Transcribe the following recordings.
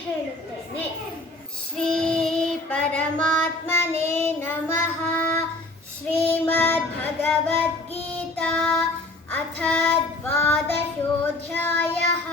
ಹೇಳುತ್ತೇನೆ. ಶ್ರೀ ಪರಮಾತ್ಮನೇ ನಮಃ. ಶ್ರೀಮದ್ ಭಗವದ್ಗೀತಾ ಅಥ ದ್ವಾದಶೋऽಧ್ಯಾಯಃ.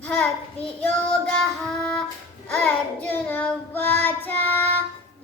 ಭಕ್ತಿಯೋಗಃ. ಅರ್ಜುನ ಉವಾಚ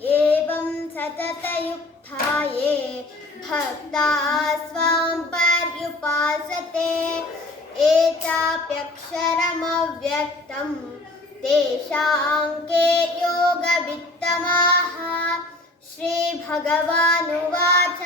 ಏವಂ ಸತತಯುಕ್ತಾ ಯೇ ಭಕ್ತಾಃ ಸ್ವಾಂ ಪರ್ಯುಪಾಸತೆ ये चाप्यक्षरमव्यक्तं तेषां के योगवित्तमाः. श्रीभगवानुवाच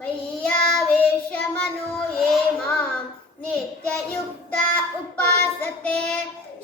मय्यावेशमनो ये मां नित्ययुक्ता उपासते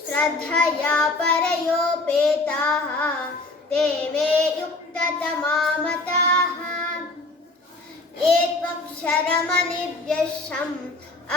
श्रद्धया परयोपेताः ते मे युक्ततमा मताः. एत्वक्षरमनिर्देशम्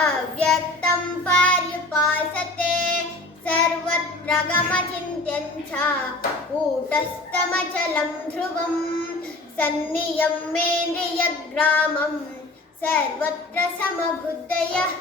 अव्यक्तं पर्युपासते सर्वत्र गमचिन्त्यं च कूटस्थमचलं ध्रुवं सन्नियम्येन्द्रियग्रामं सर्वत्र समबुद्धयः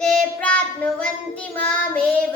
ते प्राप्नुवन्ति मामेव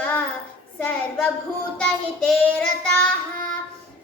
सर्वभूतहिते रताः.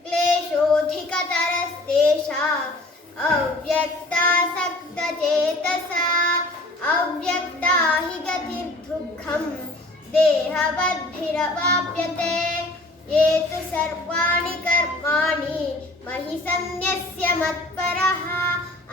क्लेशोऽधिकतरस्तेषाम् अव्यक्तासक्तचेतसा अव्यक्ता हि गतिर्दुःखं देहवद्भिरवाप्यते. ये तु सर्वाणि कर्माणि मयि सन्न्यस्य मत्परः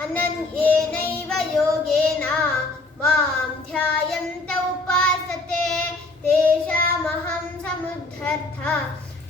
अनन्येनैव योगेन मां ध्यायन्त उपासते तेषामहं समुद्धर्ता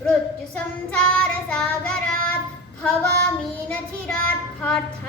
मृत्युसंसारसागरात् भवामि न चिरात् पार्थ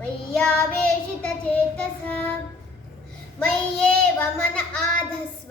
मय्यावेशितचेतसा. मय्येव मन आधस्व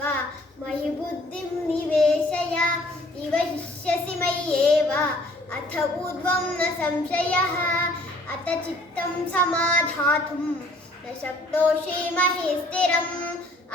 मयि बुद्धिं निवेशय निवशिष्यसि मय्येव अथ ऊर्ध्वं न संशयः. अथ चित्तं समाधातुं न शक्नोषि मयि स्थिरम्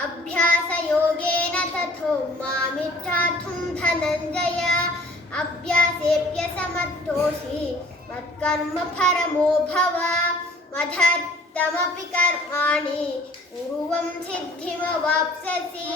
अभ्यासयोगेन ततो मामिच्छातुं धनञ्जय. अभ्यासेऽप्यसमर्थोऽसि मत्कर्म परमो भव. मदर्थमपि कर्माणि पूर्वं सिद्धिमवाप्स्यसि.